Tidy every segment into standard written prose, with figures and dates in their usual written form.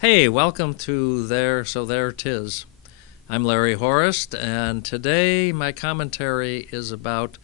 Hey, welcome to So There 'Tis. I'm Larry Horist, and today my commentary is about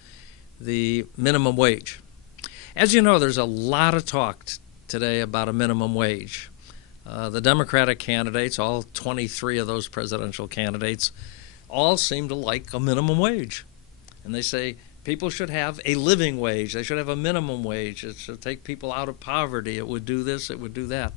the minimum wage. As you know, there's a lot of talk today about a minimum wage. The Democratic candidates, all 23 of those presidential candidates, all seem to like a minimum wage. And they say people should have a living wage. They should have a minimum wage. It should take people out of poverty. It would do this, it would do that.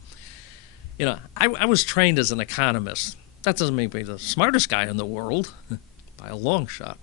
I was trained as an economist. That doesn't make me the smartest guy in the world by a long shot.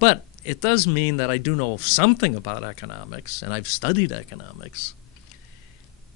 But it does mean that I do know something about economics, and I've studied economics.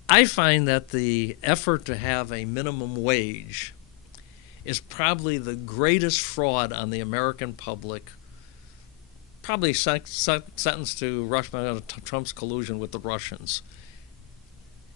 I find that the effort to have a minimum wage is probably the greatest fraud on the American public, probably sentenced to Trump's collusion with the Russians.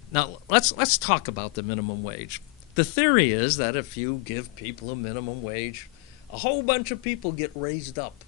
Now, let's talk about the minimum wage. The theory is that if you give people a minimum wage, a whole bunch of people get raised up.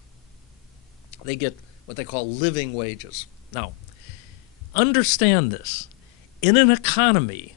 They get what they call living wages. Now, understand this. In an economy,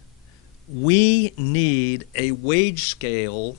we need a wage scale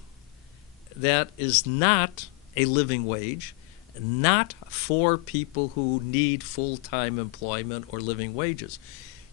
that is not a living wage, not for people who need full-time employment or living wages.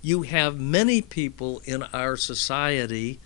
You have many people in our society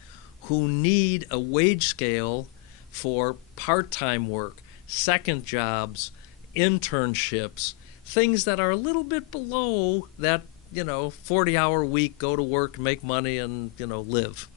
who need a wage scale for part-time work, second jobs, internships, things that are a little bit below that, 40-hour week, go to work, make money, and, live.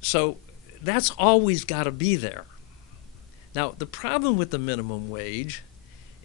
So that's always got to be there. Now, the problem with the minimum wage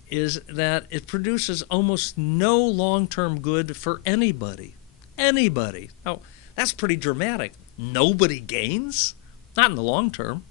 is that it produces almost no long-term good for anybody. Anybody. Now, that's pretty dramatic. Nobody gains? Not in the long term.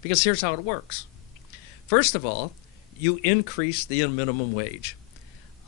Because here's how it works. First of all, you increase the minimum wage.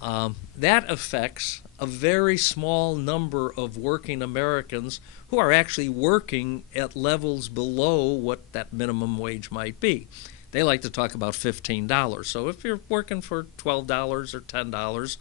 That affects a very small number of working Americans who are actually working at levels below what that minimum wage might be. They like to talk about $15. So if you're working for $12 or $10,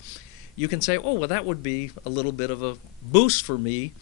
you can say, oh, well, that would be a little bit of a boost for me.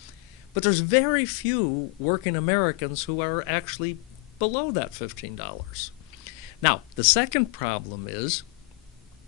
But there's very few working Americans who are actually below that $15. Now, the second problem is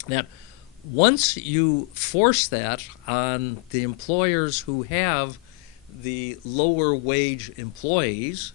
that once you force that on the employers who have the lower wage employees,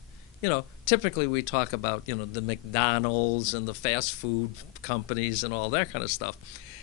typically we talk about, the McDonald's and the fast food companies and all that kind of stuff.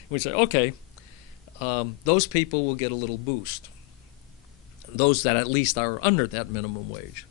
We say, okay, those people will get a little boost. Those that at least are under that minimum wage.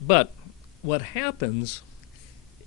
But what happens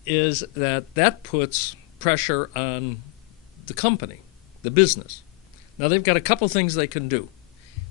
is that puts pressure on the company, the business. Now they've got a couple things they can do.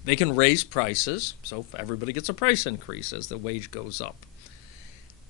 They can raise prices, so everybody gets a price increase as the wage goes up.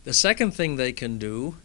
The second thing they can do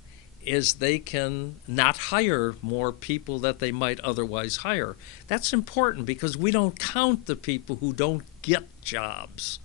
is they can not hire more people that they might otherwise hire. That's important because we don't count the people who don't get jobs,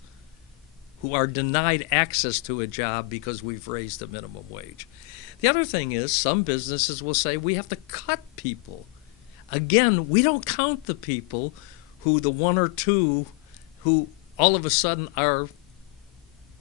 who are denied access to a job because we've raised the minimum wage. The other thing is some businesses will say we have to cut people. Again, we don't count the people who, the one or two who all of a sudden are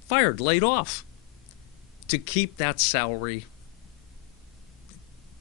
fired, laid off, to keep that salary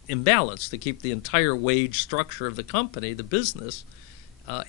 in balance, to keep the entire wage structure of the company, the business,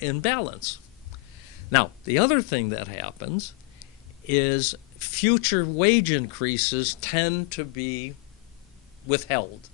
in balance. Now, the other thing that happens is future wage increases tend to be withheld.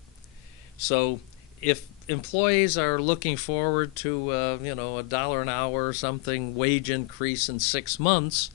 So if employees are looking forward to, $1 an hour or something wage increase in 6 months,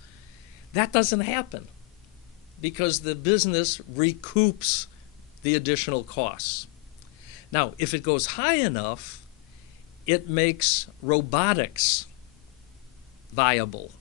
that doesn't happen because the business recoups the additional costs. Now, if it goes high enough, it makes robotics viable.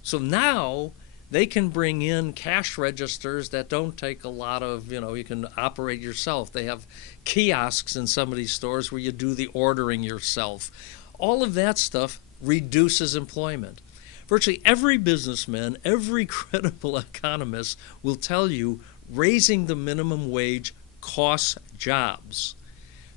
So now they can bring in cash registers that don't take a lot of, you can operate yourself. They have kiosks in some of these stores where you do the ordering yourself. All of that stuff reduces employment. Virtually every businessman, every credible economist will tell you raising the minimum wage costs jobs.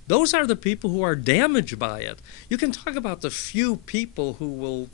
Those are the people who are damaged by it. You can talk about the few people who will,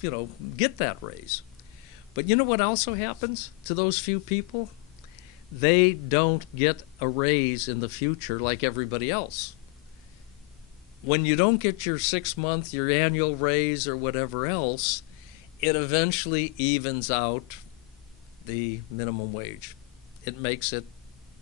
get that raise. But you know what also happens to those few people? They don't get a raise in the future like everybody else. When you don't get your 6-month, your annual raise or whatever else, it eventually evens out the minimum wage. It makes it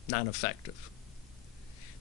non-effective.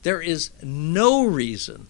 There is no reason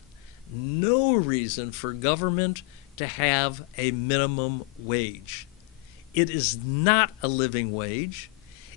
for government to have a minimum wage. It is not a living wage.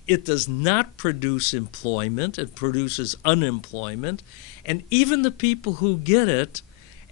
It does not produce employment. It produces unemployment. And even the people who get it,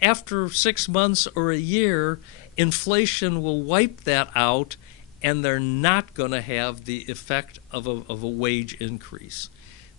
after 6 months or a year, inflation will wipe that out, and they're not going to have the effect of a wage increase.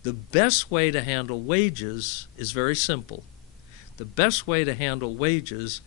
The best way to handle wages is very simple. The best way to handle wages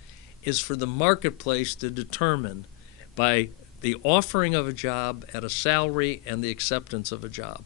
is for the marketplace to determine by the offering of a job at a salary and the acceptance of a job.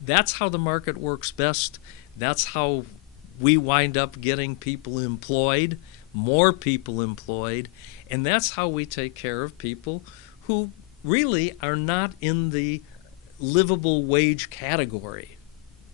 That's how the market works best. That's how we wind up getting people employed, more people employed, and that's how we take care of people who really are not in the livable wage category.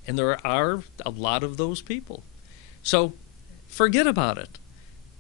And there are a lot of those people. So forget about it.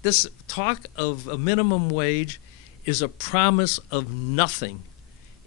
This talk of a minimum wage is a promise of nothing.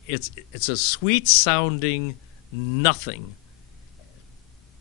It's a sweet sounding nothing.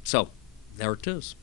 So there it is.